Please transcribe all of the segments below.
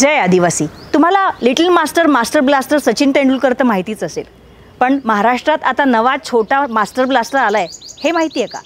जय आदिवासी। तुम्हाला little master master blaster Sachin Tendulkar तर माहितीच असेल, पण महाराष्ट्रात आता नवा छोटा मास्टर ब्लास्टर आलाय हे माहिती आहे का?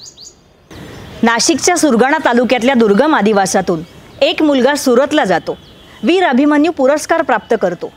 नाशिकच्या सुरगाणा तालुक्यातल्या दुर्गम आदिवासातून एक मुलगा सुरतला जातो, वीर अभिमन्यू पुरस्कार प्राप्त करतो।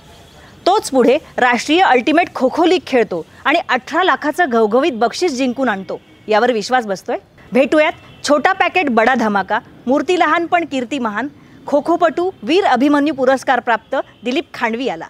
तोच पुढे राष्ट्रीय अल्टिमेट खो खो लीग खेळतो आणि 18 लाखाचं घवघवीत बक्षीस जिंकून आणतो। यावर विश्वास बसतोय? भेटूयात छोटा पॅकेट बडा धमाका, मूर्ती लहान पण कीर्ती महान, खो खोपटू वीर अभिमन्यू पुरस्कार प्राप्त दिलीप खांडवी याला।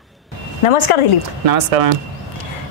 नमस्कार दिलीप। नमस्कार मॅम।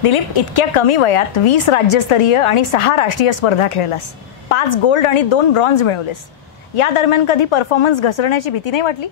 दिलीप, इतक्या कमी वयात 20 राज्यस्तरीय आणि 6 राष्ट्रीय स्पर्धा खेळलास, 5 गोल्ड आणि 2 ब्रॉन्झ मिळवलेस। या दरम्यान कधी परफॉर्मन्स घसरण्याची भीती नाही वाटली?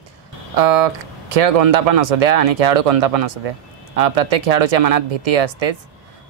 खेळ कोणता पण असू द्या आणि खेळाडू कोणता पण असू द्या, प्रत्येक खेळाडूच्या मनात भीती असतेच,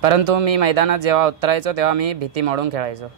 परंतु मी मैदानात जेव्हा उतरायचो तेव्हा मी भीती मोडून खेळायचो।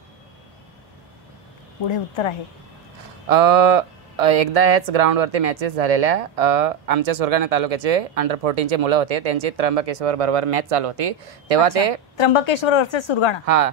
पुढे उत्तर आहे? एकदा ह्याच ग्राउंडवरती मॅचेस झालेल्या, आमच्या सुरगाणा तालुक्याचे अंडर 14चे मुलं होते, त्यांची त्र्यंबकेश्वर बरोबर मॅच चालू होती, तेव्हा ते त्र्यंबकेश्वर वर्सेस सुरगाणा,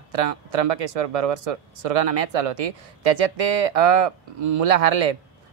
त्र्यंबकेश्वर बरोबर सुरगाणा मॅच चालू होती, त्याच्यात ते मुलं हारले।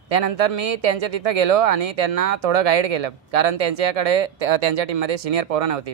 त्यानंतर मी त्यांच्या तिथं गेलो आणि त्यांना थोडं गाईड केलं, कारण त्यांच्याकडे त्यांच्या टीममध्ये सिनियर पोरं नव्हती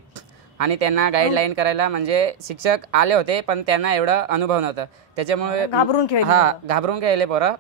आणि त्यांना गाईडलाईन करायला म्हणजे शिक्षक आले होते, पण त्यांना एवढं अनुभव नव्हतं, त्याच्यामुळे घाबरून खेळले पोरं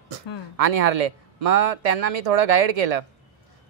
आणि हारले। मग त्यांना मी थोडं गाईड केलं,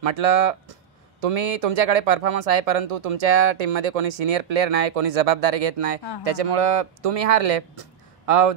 म्हटलं तुमच्याकडे परफॉर्मन्स आहे, परंतु तुमच्या टीममध्ये कोणी सिनियर प्लेअर नाही, कोणी जबाबदारी घेत नाही, त्याच्यामुळं तुम्ही हारले।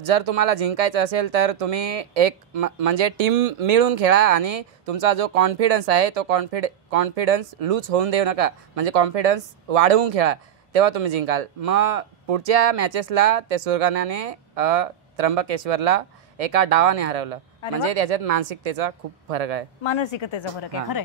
जर तुम्हाला जिंकायचं असेल तर तुम्ही एक म्हणजे टीम मिळून खेळा आणि तुमचा जो कॉन्फिडन्स आहे तो कॉन्फिडन्स लूज होऊन देऊ नका, म्हणजे कॉन्फिडन्स वाढवून खेळा, तेव्हा तुम्ही जिंकाल। मग पुढच्या मॅचेसला ते सुरगाण्याने त्र्यंबकेश्वरला एका डावाने हरवलं, म्हणजे त्याच्यात मानसिकतेचा खूप फरक आहे, मानसिकतेचा फरक आहे। खरंय।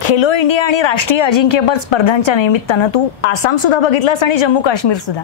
खेलो इंडिया आणि राष्ट्रीय अजिंक्यपद स्पर्धांच्या निमित्तानं तू आसाम सुद्धा बघितलास आणि जम्मू काश्मीर सुद्धा,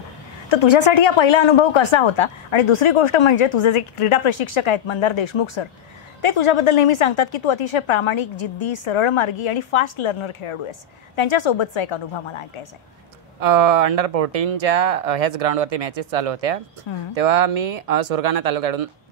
तर तुझ्यासाठी हा पहिला अनुभव कसा होता? आणि दुसरी गोष्ट म्हणजे तुझे जे क्रीडा प्रशिक्षक आहेत मंदार देशमुख सर, ते तुझ्याबद्दल नेहमी सांगतात की तू अतिशय प्रामाणिक, जिद्दी, सरळ मार्गी आणि फास्ट लर्नर खेळाडू आहेस। त्यांच्यासोबतचा एक अनुभव मला ऐकायचा आहे। अंडर 14च्या ह्याच ग्राउंडवरती मॅचेस चालू होत्या, तेव्हा मी सुरगाणा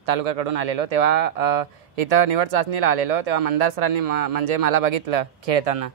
तालुक्याकडून आलेलो, तेव्हा इथं निवड चाचणीला आलेलो, तेव्हा मंदार सरांनी म्हणजे मला बघितलं खेळताना।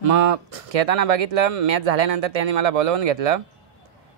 मग खेळताना बघितलं, मॅच झाल्यानंतर त्यांनी मला बोलवून घेतलं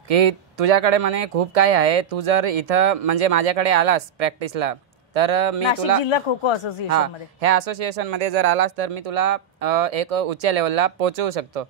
की तुझ्याकडे म्हणे खूप काय आहे, तू जर इथं म्हणजे माझ्याकडे आलास प्रॅक्टिसला तर मी तुला जिल्हा खो खो असोसिएशनमध्ये ह्या असोसिएशनमध्ये जर आलास तर मी तुला एक उच्च लेवलला पोहोचवू शकतो।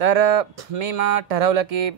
तर मी मग ठरवलं की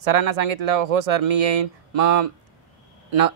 सरांना सांगितलं, हो सर मी येईन। मग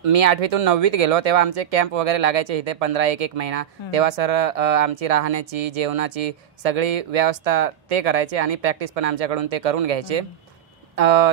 मी 8वीतून 9वीत गेलो, तेव्हा आमचे कॅम्प वगैरे लागायचे इथे 15-1 महिना, तेव्हा सर आमची राहण्याची, जेवणाची सगळी व्यवस्था ते करायचे आणि प्रॅक्टिस पण आमच्याकडून ते करून घ्यायचे।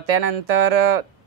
त्यानंतर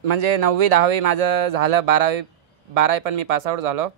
म्हणजे 9वी 10वी माझं झालं, 12वी पण मी पासआउट झालो।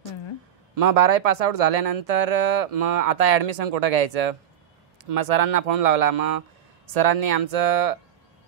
मग 12वी पासआउट झाल्यानंतर मग आता ॲडमिशन कुठं घ्यायचं, मग सरांना फोन लावला, मग सरांनी आमचं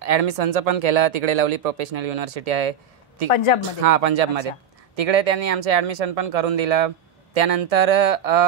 ॲडमिशनचं पण केलं, तिकडे लवली प्रोफेशनल युनिव्हर्सिटी आहे पंजाबमध्ये, पंजाबमध्ये, तिकडे त्यांनी आमचं ॲडमिशन पण करून दिलं। त्यानंतर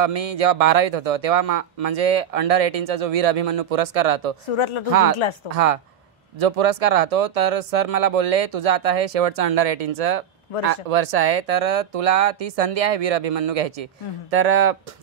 मी जेव्हा 12वीत होतो तेव्हा म्हणजे अंडर 18चा जो वीर अभिमन्यू पुरस्कार राहतो सुरतला, जो पुरस्कार राहतो, तर सर मला बोलले तुझं आता हे शेवटचं अंडर 18चं वर्ष आहे, तर तुला ती संधी आहे वीर अभिमन्यू घ्यायची। तर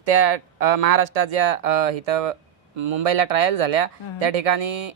त्या महाराष्ट्रात ज्या इथं मुंबईला ट्रायल झाल्या त्या ठिकाणी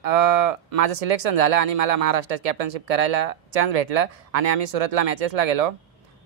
माझं सिलेक्शन झालं आणि मला महाराष्ट्रात कॅप्टनशिप करायला चान्स भेटलं आणि आम्ही सुरतला मॅचेसला गेलो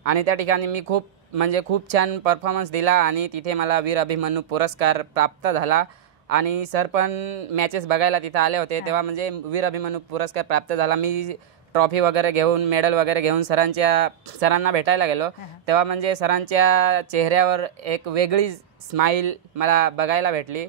आणि त्या ठिकाणी मी खूप छान परफॉर्मन्स दिला आणि तिथे मला वीर अभिमन्यू पुरस्कार प्राप्त झाला। आणि सर पण मॅचेस बघायला तिथं आले होते, तेव्हा म्हणजे वीर अभिमन्यू पुरस्कार प्राप्त झाला। मी ट्रॉफी वगैरे घेऊन, मेडल वगैरे घेऊन सरांना भेटायला गेलो, तेव्हा म्हणजे सरांच्या चेहऱ्यावर एक वेगळी स्माईल मला बघायला भेटली,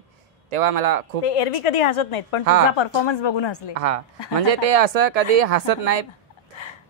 तेव्हा मला खूप एरवी कधी हसत नाहीत पण तुझा परफॉर्मन्स बघून हसले। म्हणजे ते असं कधी हसत नाही,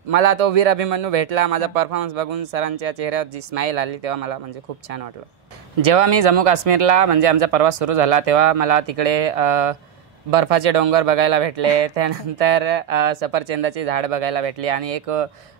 मला तो वीर अभिमन्यू भेटला, माझा परफॉर्मन्स बघून सरांच्या चेहऱ्यावर जी स्माईल आली तेव्हा मला म्हणजे खूप छान वाटलं। जेव्हा मी जम्मू काश्मीरला म्हणजे आमचा प्रवास सुरू झाला तेव्हा मला तिकडे बर्फाचे डोंगर बघायला भेटले, त्यानंतर सफरचंदाची झाड बघायला भेटली आणि एक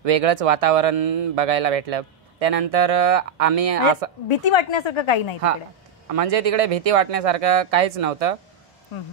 वेगळंच वातावरण बघायला भेटलं। त्यानंतर आम्ही असं भीती वाटण्यासारखं काही नाही तिकडे, म्हणजे तिकडे भीती वाटण्यासारखं काहीच नव्हतं।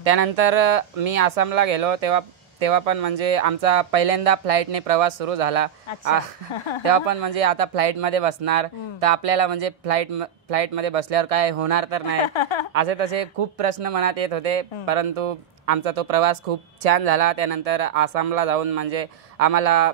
त्यानंतर मी आसामला गेलो, तेव्हा तेव्हा पण म्हणजे आमचा पहिल्यांदा फ्लाईटने प्रवास सुरू झाला. तेव्हा पण म्हणजे आता फ्लाईटमध्ये बसणार तर आपल्याला म्हणजे फ्लाईटमध्ये बसल्यावर काय होणार तर नाही असे तसे खूप प्रश्न मनात येत होते. परंतु आमचा तो प्रवास खूप छान झाला. त्यानंतर आसामला जाऊन म्हणजे आम्हाला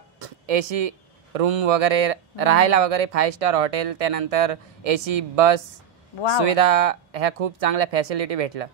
AC रूम वगैरे राहायला वगैरे 5 स्टार हॉटेल, त्यानंतर AC बस सुविधा ह्या खूप चांगल्या फॅसिलिटी भेटल्या.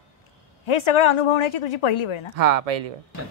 हे सगळं अनुभवण्याची तुझी पहिली वेळ ना? हा, पहिली वेळ.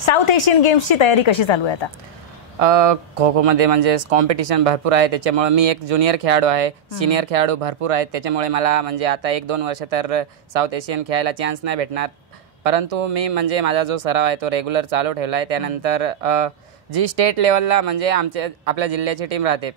साऊथ एशियन गेम्सची तयारी कशी चालू आहे आता? खो खोमध्ये म्हणजे कॉम्पिटिशन भरपूर आहे, त्याच्यामुळे मी एक ज्युनियर खेळाडू आहे. सिनियर खेळाडू भरपूर आहेत, त्याच्यामुळे मला म्हणजे आता 1-2 वर्ष तर साऊथ एशियन खेळायला चान्स नाही भेटणार. परंतु मी म्हणजे माझा जो सराव आहे तो रेग्युलर चालू ठेवला आहे. त्यानंतर जी स्टेट लेवलला म्हणजे आपल्या जिल्ह्याची टीम राहते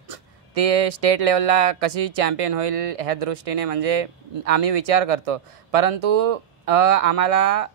ती स्टेट लेवलला कशी चॅम्पियन होईल ह्या दृष्टीने म्हणजे आम्ही विचार करतो. परंतु आम्हाला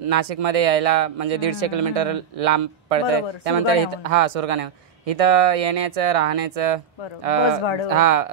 नाशिकमध्ये यायला म्हणजे 150 किलोमीटर लांब पडतंय. त्यानंतर सुरगाणे इथं येण्याचं राहण्याचं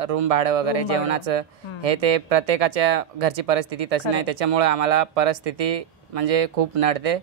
रूम भाडं वगैरे जेवणाचं हे ते प्रत्येकाच्या घरची परिस्थिती तशी नाही, त्याच्यामुळे आम्हाला परिस्थिती म्हणजे खूप नडते.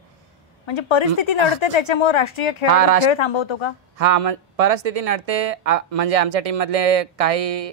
म्हणजे परिस्थिती नडते त्याच्यामुळे राष्ट्रीय खेळ थांबवतो का? हा, परिस्थिती नडते. म्हणजे आमच्या टीममधले काही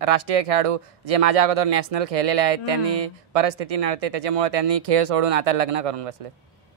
राष्ट्रीय खेळाडू जे माझ्या अगोदर नॅशनल खेळलेले आहेत त्यांनी परिस्थिती नडते त्याच्यामुळे त्यांनी खेळ सोडून आता लग्न करून बसले.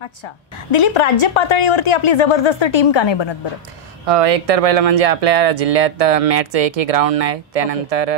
अच्छा दिलीप, राज्य पातळीवरती आपली जबरदस्त टीम का नाही बनत बरं? एक तर पहिलं म्हणजे आपल्या जिल्ह्यात मॅचचं एकही ग्राउंड नाही. त्यानंतर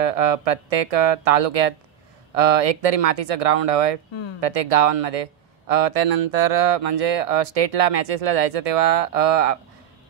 प्रत्येक तालुक्यात एक तरी मातीचं ग्राउंड हवं आहे प्रत्येक गावांमध्ये. त्यानंतर म्हणजे स्टेटला मॅचेसला जायचं तेव्हा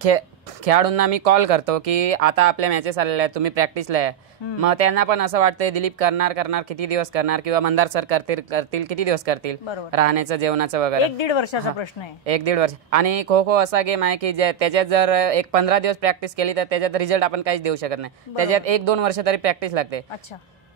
खेळाडूंना मी कॉल करतो की आता आपल्या मॅचेस आलेल्या आहेत, तुम्ही प्रॅक्टिसला आहे. मग त्यांना पण असं वाटतंय दिलीप करणार किती दिवस करणार, किंवा मंदार सर करतील किती दिवस करतील राहण्याचं जेवणाचं वगैरे. 1-1.5 वर्षाचा प्रश्न आहे. 1-1.5 वर्ष. आणि खो खो असा गेम आहे की त्याच्यात जर एक 15 दिवस प्रॅक्टिस केली तर त्याच्यात रिझल्ट आपण काहीच देऊ शकत नाही. त्याच्यात 1-2 वर्ष तरी प्रॅक्टिस लागते.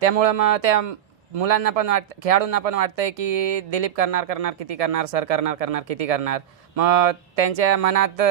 त्यामुळं मग त्या मुलांना पण खेळाडूंना पण वाटतंय की दिलीप करणार किती करणार, सर करणार किती करणार. मग त्यांच्या मनात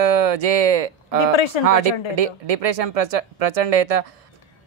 जे डिप्रेशन प्रचंड येतं.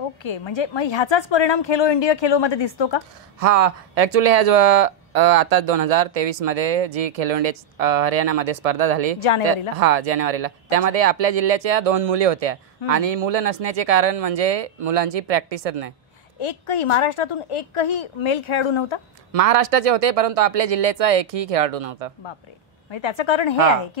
ओके, म्हणजे मग ह्याचाच परिणाम खेलो इंडिया खेलोमध्ये दिसतो का? हा, ऍक्च्युली आता 2023 मध्ये जी खेलो इंडिया हरियाणामध्ये स्पर्धा झाली जानेवारीला, त्यामध्ये आपल्या जिल्ह्याच्या 2 मुली होत्या. आणि मुलं नसण्याचे कारण म्हणजे मुलांची प्रॅक्टिसच नाही. एकही महाराष्ट्रातून एकही मेल खेळाडू नव्हता? महाराष्ट्राचे होते परंतु आपल्या जिल्ह्याचा एकही खेळाडू नव्हता. बापरे, म्हणजे त्याचं कारण हे आहे की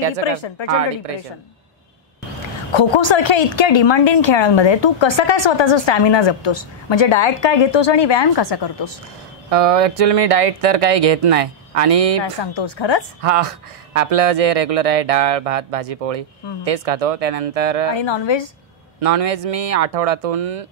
डिप्रेशन, प्रचंड डिप्रेशन. खो खो सारख्या इतक्या डिमांडिंग खेळांमध्ये तू कसं काय स्वतःचा स्टॅमिना जपतोस? म्हणजे डाएट काय घेतोस आणि व्यायाम कसा करतोस? ऍक्च्युअली मी डाएट तर काही घेत नाही. आणि काय सांगतोस खरंच? हा, आपलं जे रेग्युलर आहे डाळ भात भाजी पोळी तेच खातो. त्यानंतर आणि नॉनव्हेज मी आठवड्यातून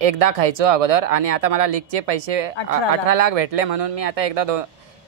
एकदा खायचो अगोदर. आणि आता मला लीगचे पैसे 18 लाख भेटले म्हणून मी आता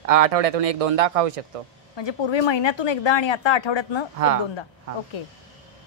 आठवड्यातून 1-2दा खाऊ शकतो. म्हणजे पूर्वी महिन्यातून एकदा आणि आता आठवड्यातनं 1-2दा. ओके.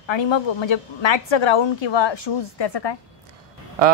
आणि मग म्हणजे मॅचचं ग्राउंड किंवा शूज त्याचं काय?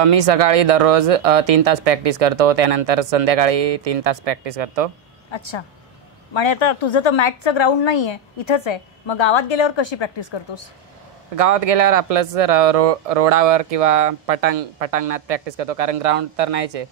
मी सकाळी दररोज 3 तास प्रॅक्टिस करतो, त्यानंतर संध्याकाळी 3 तास प्रॅक्टिस करतो. अच्छा, म्हणजे आता तुझं तर मॅचचं ग्राउंड नाही आहे, इथंच आहे. मग गावात गेल्यावर कशी प्रॅक्टिस करतोस? गावात गेल्यावर आपलंच रोडावर किंवा पटांगणात प्रॅक्टिस करतो, कारण ग्राउंड तर नाहीच आहे.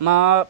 मग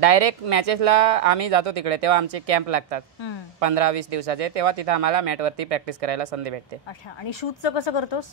डायरेक्ट मॅचेसला आम्ही जातो तिकडे, तेव्हा आमचे कॅम्प लागतात 15-20 दिवसाचे, तेव्हा तिथं आम्हाला मॅटवरती प्रॅक्टिस करायला संधी भेटते. अच्छा, आणि शूजचं कसं करतोस?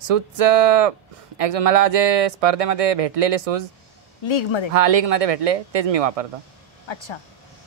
शूजचं मला जे स्पर्धेमध्ये भेटलेले शूज लीगमध्ये भेटले तेच मी वापरतो. अच्छा,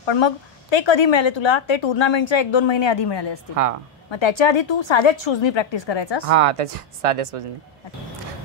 पण मग ते कधी मिळाले तुला? ते टुर्नामेंटच्या 1-2 महिने आधी मिळाले असतील. मग त्याच्या आधी तू साध्याच शूजनी प्रॅक्टिस करायचा? हा, त्याच्या साध्या शूजनी.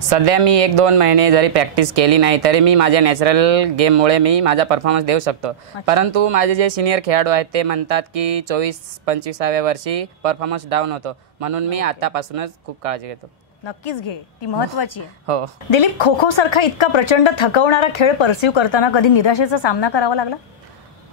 सध्या मी 1-2 महिने जरी प्रॅक्टिस केली नाही तरी मी माझ्या नॅचरल गेममुळे मी माझा परफॉर्मन्स देऊ शकतो. परंतु माझे जे सिनियर खेळाडू आहेत ते म्हणतात की 24-25व्या वर्षी परफॉर्मन्स डाऊन होतो, म्हणून मी आतापासूनच खूप काळजी घेतो. नक्कीच घे, ती महत्वाची आहे. हो. दिलीप, खो खो सारखा इतका प्रचंड थकवणारा खेळ परसिव्ह करताना कधी निराशेचा सामना करावा लागला?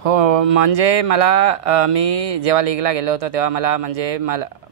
हो, म्हणजे मी जेव्हा लीगला गेलो होतो तेव्हा मला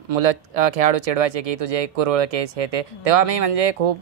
मुलं खेळाडू चिडवायचे की तुझे कुरवळ केस हे ते, तेव्हा मी म्हणजे खूप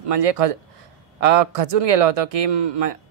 खचून गेलो होतो की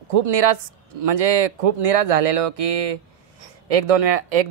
खूप निराश झालेलो की 1-2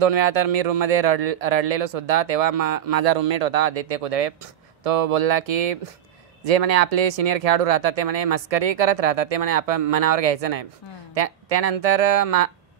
वेळा तर मी रूममध्ये रडलेलो सुद्धा. तेव्हा माझा रूममेट होता आदित्य कुदळे, तो बोलला की जे म्हणे आपले सिनियर खेळाडू राहतात ते म्हणे मस्करी करत राहतात, ते म्हणे आपण मनावर घ्यायचं नाही. त्यानंतर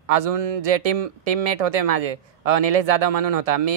अजून जे टीममेट होते माझे निलेश जाधव म्हणून होता. मी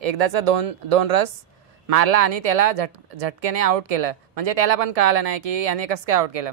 एकदाचा दोन रस मारला आणि त्याला झटकेने आऊट केलं. म्हणजे त्याला पण कळालं नाही की याने कसं काय आऊट केलं.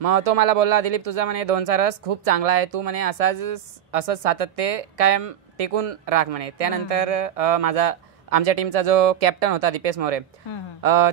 मग तो मला बोलला, दिलीप तुझा म्हणे 2चा रस खूप चांगला आहे, तू म्हणे असंच सातत्य कायम टिकून राख म्हणे. त्यानंतर आमच्या टीमचा जो कॅप्टन होता दीपेश मोरे,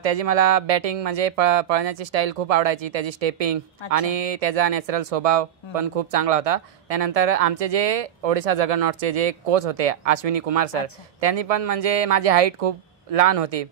त्याची मला बॅटिंग म्हणजे पळण्याची स्टाईल खूप आवडायची, त्याची स्टेपिंग आणि त्याचा नॅचरल स्वभाव पण खूप चांगला होता. त्यानंतर आमचे जे ओडिशा जगरनॉटचे जे कोच होते अश्विनी कुमार सर, त्यांनी पण म्हणजे माझी हाईट खूप लहान होती,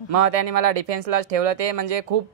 मग त्यांनी मला डिफेन्सलाच ठेवलं. ते म्हणजे खूप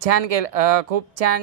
छान केलं, खूप छान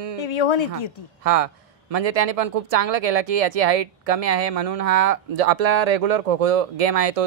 हा म्हणजे त्याने पण खूप चांगलं केलं की याची हाईट कमी आहे म्हणून हा जो आपला रेग्युलर खो खो गेम आहे तो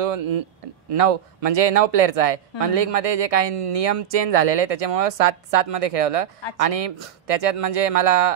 9 प्लेअरचा आहे, पण लीगमध्ये जे काही नियम चेंज झालेले त्याच्यामुळं 7 मध्ये खेळवलं. आणि त्याच्यात म्हणजे मला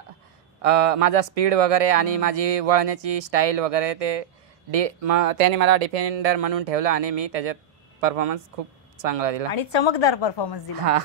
माझा स्पीड वगैरे आणि माझी वळण्याची स्टाईल वगैरे त्याने मला डिफेंडर म्हणून ठेवलं आणि मी त्याच्यात परफॉर्मन्स खूप चांगला दिला आणि चमकदार परफॉर्मन्स दिला.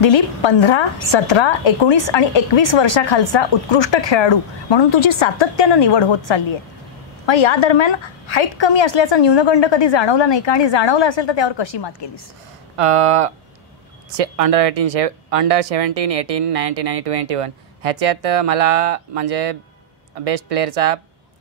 दिलीप, 15, 17, 19 आणि 21 वर्षाखालचा उत्कृष्ट खेळाडू म्हणून तुझी सातत्यानं निवड होत चालली आहे. मग या दरम्यान हाईट कमी असल्याचा न्यूनगंड कधी जाणवला नाही का, आणि जाणवला असेल तर त्यावर कशी मात केलीस? अंडर 17, 18, 19 आणि 21 ह्याच्यात मला म्हणजे बेस्ट प्लेअरचा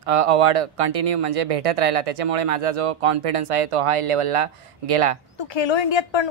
अवॉर्ड कंटिन्यू म्हणजे भेटत राहिला. त्याच्यामुळे माझा जो कॉन्फिडन्स आहे तो हाय लेवलला गेला. तू खेलो इंडियात पण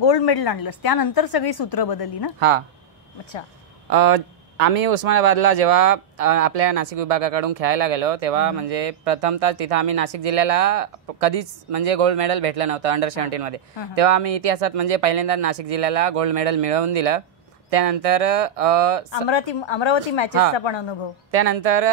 गोल्ड मेडल आणलंस, त्यानंतर सगळी सूत्र बदलली ना? हा. अच्छा. आम्ही उस्मानाबादला जेव्हा आपल्या नाशिक विभागाकडून खेळायला गेलो तेव्हा म्हणजे प्रथमतः तिथं आम्ही नाशिक जिल्ह्याला कधीच म्हणजे गोल्ड मेडल भेटलं नव्हतं अंडर 17 मध्ये. तेव्हा आम्ही इतिहासात म्हणजे पहिल्यांदा नाशिक जिल्ह्याला गोल्ड मेडल मिळवून दिलं. त्यानंतर अमरावती मॅचेसचा पण अनुभव. त्यानंतर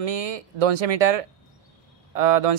मी 200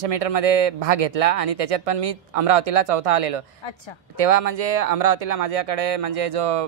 मीटरमध्ये भाग घेतला आणि त्याच्यात पण मी अमरावतीला 4था आलेलो. अच्छा. तेव्हा म्हणजे अमरावतीला माझ्याकडे म्हणजे जो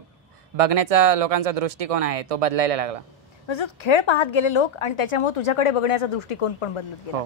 बघण्याचा लोकांचा दृष्टिकोन आहे तो बदलायला लागला. म्हणजे खेळ पाहत गेले लोक आणि त्याच्यामुळे तुझ्याकडे बघण्याचा दृष्टिकोन पण बदलत गेला.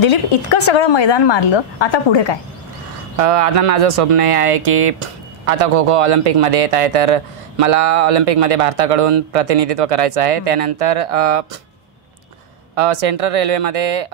दिलीप, इतकं सगळं मैदान मारलं, आता पुढे काय? आता माझं स्वप्न हे आहे की आता खो खो ऑलिम्पिकमध्ये येत आहे, तर मला ऑलिम्पिकमध्ये भारताकडून प्रतिनिधित्व करायचं आहे. त्यानंतर सेंट्रल रेल्वेमध्ये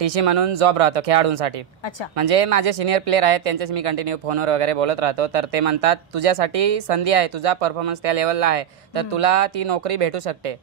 TC म्हणून जॉब राहतो खेळाडूंसाठी. अच्छा. म्हणजे माझे सिनियर प्लेअर आहेत त्यांच्याशी मी कंटिन्यू फोनवर वगैरे बोलत राहतो, तर ते म्हणतात तुझ्यासाठी संधी आहे, तुझा परफॉर्मन्स त्या लेवलला आहे तर तुला ती नोकरी भेटू शकते.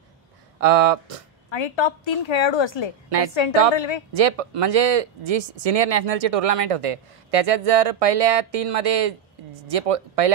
आणि टॉप 3 खेळाडू असले सेंट्रल रेल्वे जे म्हणजे जी सिनियर नॅशनलची टुर्नामेंट होते त्याच्यात जर पहिल्या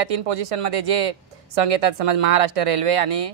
3 पोझिशनमध्ये जे संघ येतात, समज महाराष्ट्र रेल्वे आणि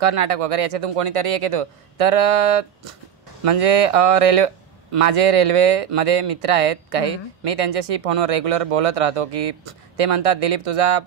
कर्नाटक वगैरे याच्यातून कोणीतरी एक येतो, तर म्हणजे माझे रेल्वेमध्ये मित्र आहेत काही, मी त्यांच्याशी फोनवर रेग्युलर बोलत राहतो की ते म्हणतात दिलीप तुझा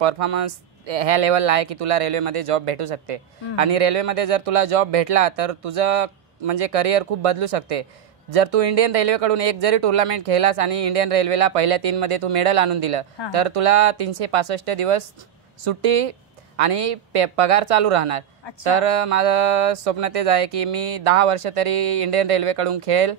परफॉर्मन्स ह्या लेवलला आहे की तुला रेल्वेमध्ये जॉब भेटू शकते आणि रेल्वेमध्ये जर तुला जॉब भेटला तर तुझं म्हणजे करिअर खूप बदलू शकते. जर तू इंडियन रेल्वेकडून एक जरी टुर्नामेंट खेळलास आणि इंडियन रेल्वेला पहिल्या 3 मध्ये तू मेडल आणून दिलं तर तुला 365 दिवस सुट्टी आणि पगार चालू राहणार. तर माझं स्वप्न तेच आहे की मी 10 वर्ष तरी इंडियन रेल्वेकडून खेळेल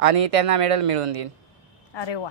आणि त्यांना मेडल मिळवून देईन. अरे वा,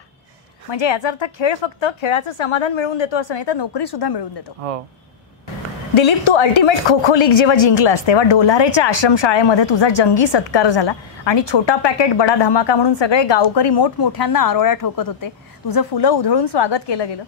म्हणजे याचा अर्थ खेळ फक्त खेळाचं समाधान मिळवून देतो असं नाही तर नोकरी सुद्धा मिळवून देतो. हो. दिलीप, तू अल्टिमेट खो खो लीग जेव्हा जिंकलास तेव्हा डोलारेच्या आश्रमशाळेमध्ये तुझा जंगी सत्कार झाला आणि छोटा पॅकेट बडा धमाका म्हणून सगळे गावकरी मोठमोठ्यांना आरोळ्या ठोकत होते. तुझं फुलं उधळून स्वागत केलं गेलं.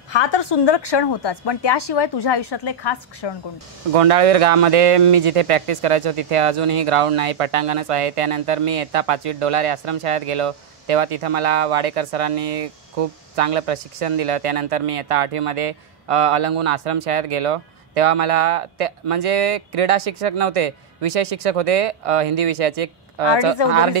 हा तर सुंदर क्षण होताच, पण त्याशिवाय तुझ्या आयुष्यातले खास क्षण कोणते? गोंडाळवीर गावामध्ये मी जिथे प्रॅक्टिस करायचो तिथे अजूनही ग्राउंड नाही, पटांगणच आहे. त्यानंतर मी इयत्ता 5वीत डोलारे आश्रमशाळेत गेलो तेव्हा तिथं मला वाडेकर सरांनी खूप चांगलं प्रशिक्षण दिलं. त्यानंतर मी इयत्ता 8वीमध्ये अलंगून आश्रमशाळेत गेलो तेव्हा मला म्हणजे क्रीडा शिक्षक नव्हते, विषय शिक्षक होते हिंदी विषयाचे RD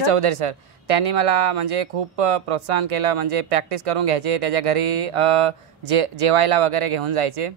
चौधरी सर. त्यांनी मला म्हणजे खूप प्रोत्साहन केलं, म्हणजे प्रॅक्टिस करून घ्यायचे, त्याच्या घरी जेवायला वगैरे घेऊन जायचे.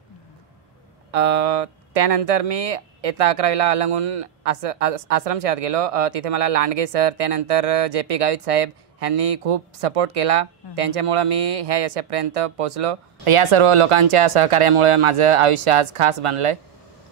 त्यानंतर मी इयत्ता 11वीला अलंगून आश्रमशाळेत गेलो. तिथे मला लांडगे सर, त्यानंतर JP गावित साहेब ह्यांनी खूप सपोर्ट केला. त्यांच्यामुळं मी ह्या यशापर्यंत पोचलो. या सर्व लोकांच्या सहकार्यामुळे माझं आयुष्य आज खास बनलंय.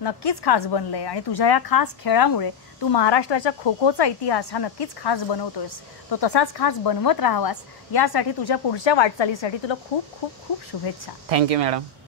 नक्कीच खास बनलंय आणि तुझ्या या खास खेळामुळे तू महाराष्ट्राच्या खो खोचा इतिहास हा नक्कीच खास बनवतोयस. तो तसाच खास बनवत राहावास यासाठी तुझ्या पुढच्या वाटचालीसाठी तुला खूप खूप खूप शुभेच्छा. Thank you madam.